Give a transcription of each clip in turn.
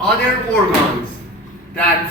other organs that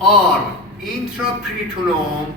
are intraperitoneum,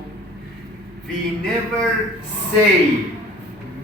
we never say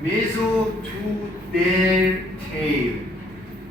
meso to their tail,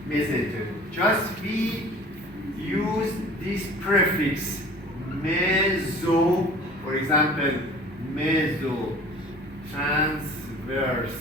mesentery. Just we use this prefix meso, for example, meso, transverse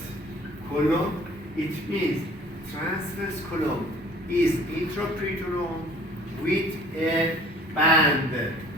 column. It means transverse column is intraperitoneum with a band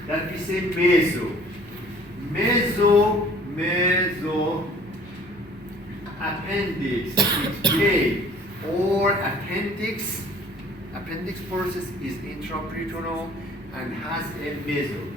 that we say meso. Meso appendix with A or appendix process is intraperitoneal and has a meso.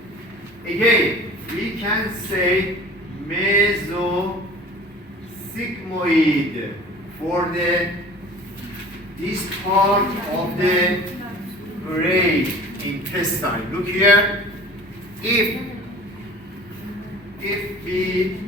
Again, we can say mesosigmoid for this part of the great intestine. Look here. If we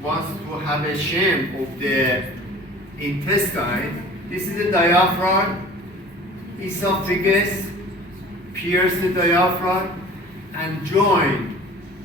want to have a shape of the intestine, this is the diaphragm, esophagus, pierce the diaphragm and join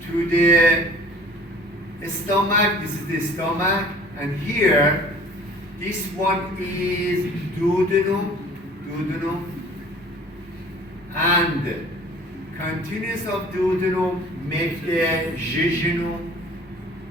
to the stomach. This is the stomach, and here this one is duodenum, and continuous of duodenum make the jejunum,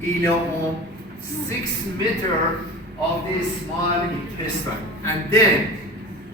ileum, 6 meters of the small intestine. And then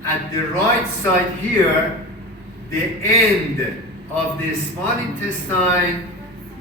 at the right side here, the end of the small intestine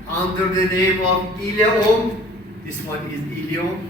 under the name of ileum, this one is ileum,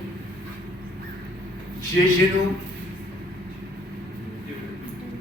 jejunum,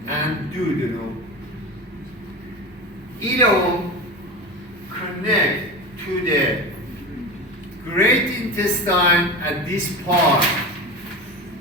and duodenum. Ileum connect to the great intestine at this part.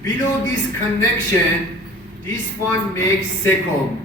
Below this connection, this one makes cecum.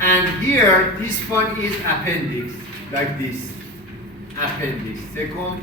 And here, this one is appendix, like this. Appendix, cecum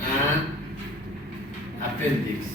and appendix.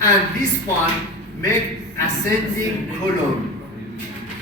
And this one make ascending column,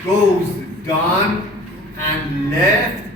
goes down and left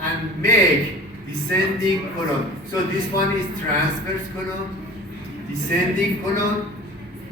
and make descending column. So this one is transverse column, descending column,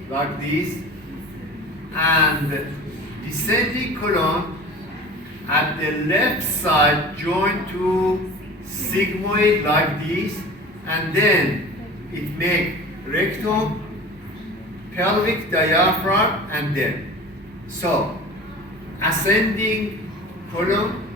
like this, and descending column at the left side join to sigmoid like this, and then it make rectum, pelvic diaphragm, and then. So ascending column,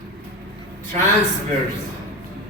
transverse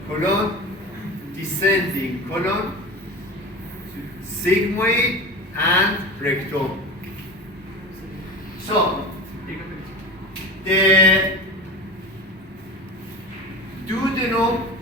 column, descending column, sigmoid, and rectum. So the duodenum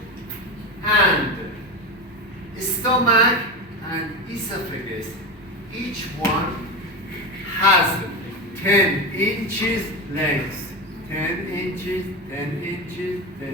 and stomach and esophagus, each one has 10 inches length. 10 inches, 10 inches, 10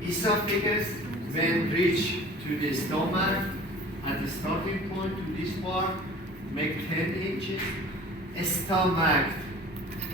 inches. Esophagus, when reach to the stomach, at the starting point to this part, make 10 inches. Stomach,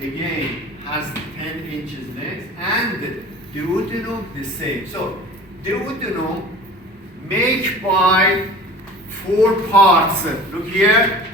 again, has 10 inches length, and duodenum the same. So, duodenum make by 4 parts. Look here,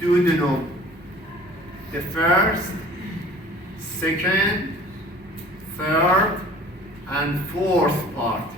duodenum. The first, second, third, and fourth part.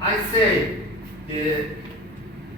I say the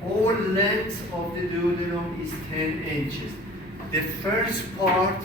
whole length of the duodenum is 10 inches. The first part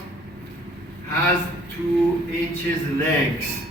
has 2 inches length.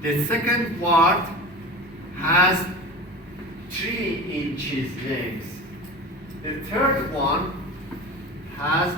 The second part has 3 inches length. The third one has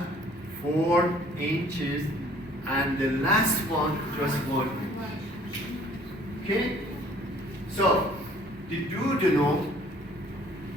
4 inches, and the last one just 1 inch. Okay? So the duodenum,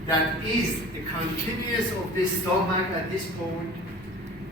that is the continuous of the stomach at this point,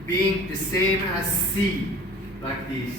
being the same as C, like this.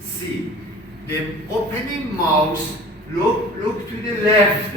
C. The opening mouth look to the left,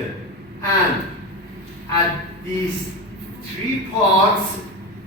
and at this three parts,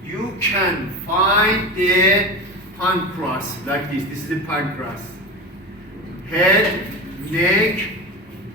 you can find the pancreas like this. This is the pancreas. Head, neck,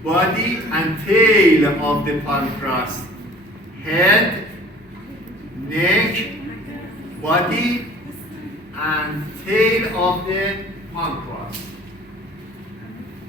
body, and tail of the pancreas. Head, neck, body, and tail of the pancreas.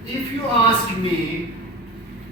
If you ask me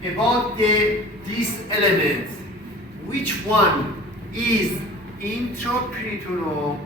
about these elements, which one is intraperitoneal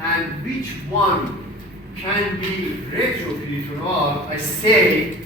and which one can be retroperitoneal, I say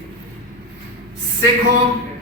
second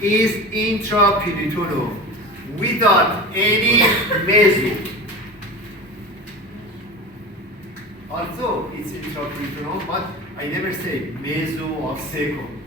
is intraperitoneal without any meso. Also, it's intraperitoneal, but I never say meso or second.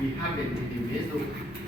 We have it in the meso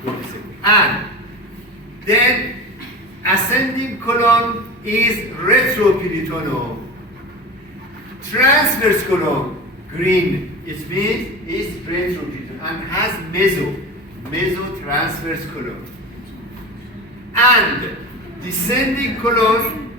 or the second. And then ascending colon is retroperitoneal. Transverse colon, green, it means is retroperitoneal and has mesotransverse colon. And descending colon,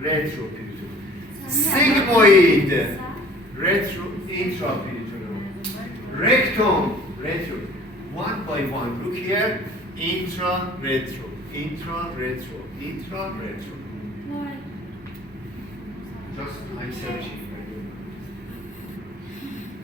retroperitoneal. Sigmoid, intraperitoneal. Rectum, retro. One by one. Look here. Intra-retro. Why? Just I'm searching.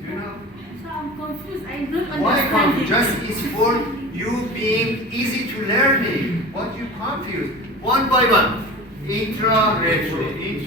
Do you know? So I'm confused. I don't understand. Why confused? Just it's for you being easy to learning. What you confused? One by one. Intra-retro. It's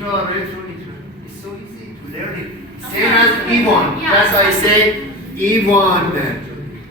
so easy to learning. Same as E1. Yeah. That's why I say E1.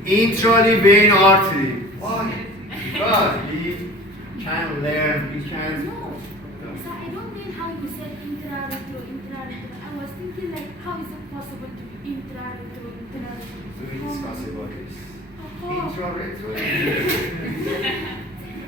Intrally vein artery. Why? Because we can learn, we can. No. So I don't mean how you said intra-retro. I was thinking like, how is it possible to be intra-retro? We will discuss about this. Intra-retro.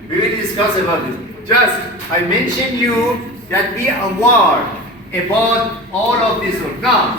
We will discuss about this. Just, I mentioned you that be aware about all of this. Now,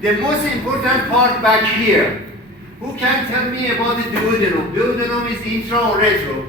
the most important part back here. Who can tell me about the duodenum? Duodenum is intra or retro?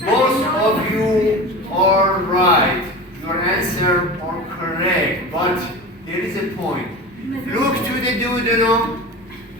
Most of you are right. Your answer are correct, but there is a point. Look to the duodenum.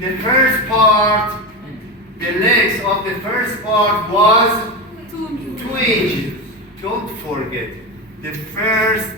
The first part, the length of the first part was 2 inches. Don't forget, the first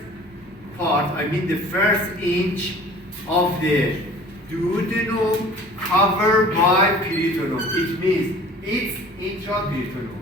part, I mean the first inch of the duodenum covered by peritoneum. It means it's intraperitoneal.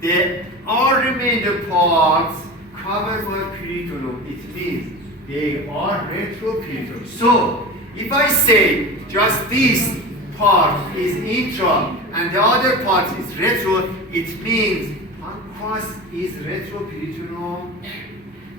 The all remainder parts covered by peritoneum. It means they are retroperitoneal. So if I say just this part is intra and the other part is retro, it means pancreas is retroperitoneal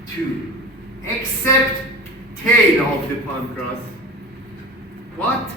too, except tail of the pancreas. What?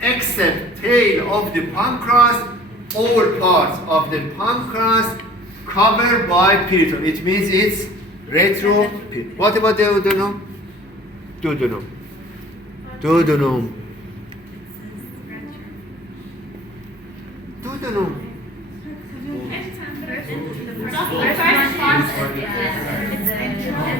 Except tail of the pancreas, all parts of the pancreas covered by peritoneum. It means it's retroperitoneal. What about the duodenum? Duodenum. Duodenum.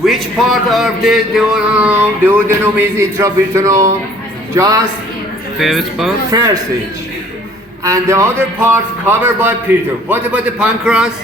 Which part of the duodenum is intraperitoneal? Just first inch. And the other parts covered by peritoneum. What about the pancreas?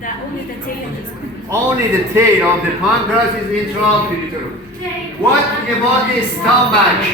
Only the tail is Only the tail of the pancreas is intraperitoneal. What about the stomach?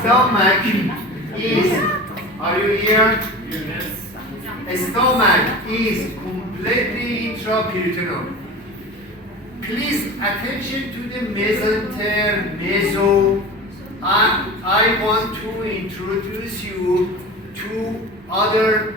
Stomach is, are you here? Stomach is completely intraperitoneal. Please attention to the mesentery, meso. I want to introduce you to other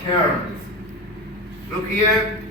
terms. Look here,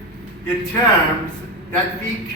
the terms that we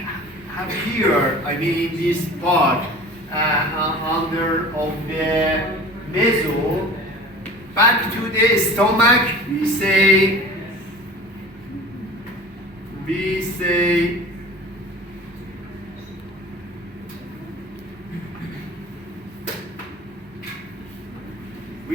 have here, I mean in this part, under of the meso, back to the stomach, we say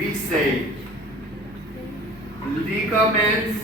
we say ligaments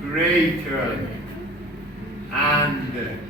greater and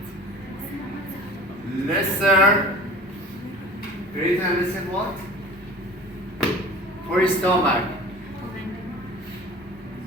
lesser. Greater and lesser what? For stomach.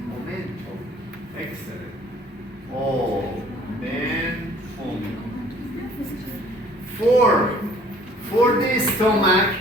Momentum. Excellent. Momentum. For the stomach,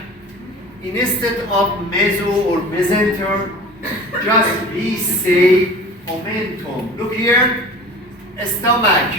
instead of meso or mesenter, just we say momentum. Look here. Stomach.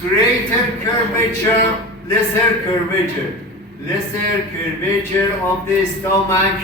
Greater curvature, lesser curvature. Lesser curvature of the stomach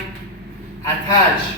attached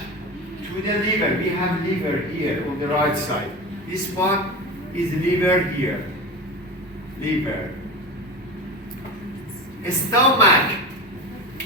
to the liver. We have liver here on the right side. This one is liver here. Liver. Stomach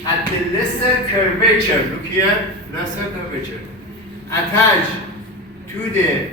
at the lesser curvature. Look here. Lesser curvature. Attached to the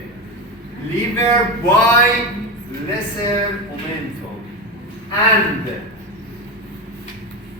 liver by lesser momentum. And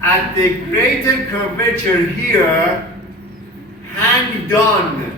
at the greater curvature here, hang down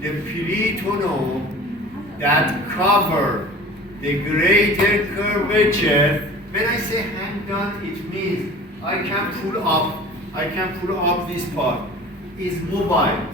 the peritoneum that cover the greater curvature. When I say hang down, it means I can pull up this part. It's mobile.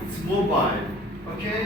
Okay?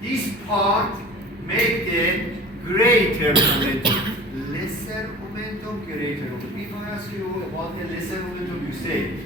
This part make the greater momentum. Lesser momentum, greater momentum. If I ask you about the lesser momentum, you say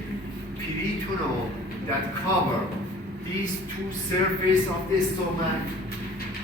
peritoneum that cover these two surfaces of the stomach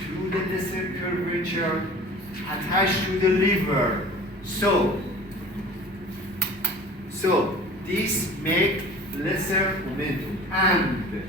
to the lesser curvature attached to the liver. So this make lesser momentum, and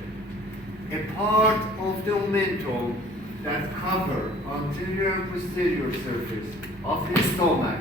a part of the momentum that cover anterior and posterior surface of the stomach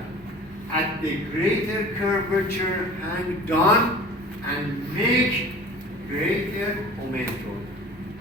at the greater curvature hang down and make greater momentum.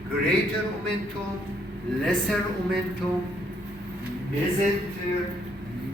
Greater momentum, lesser momentum, mesenteric,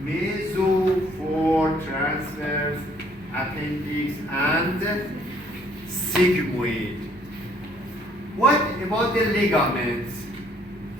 meso for transverse, appendix, and sigmoid. What about the ligaments?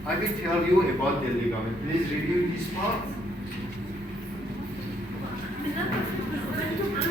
I will tell you about the ligament. Please review this part.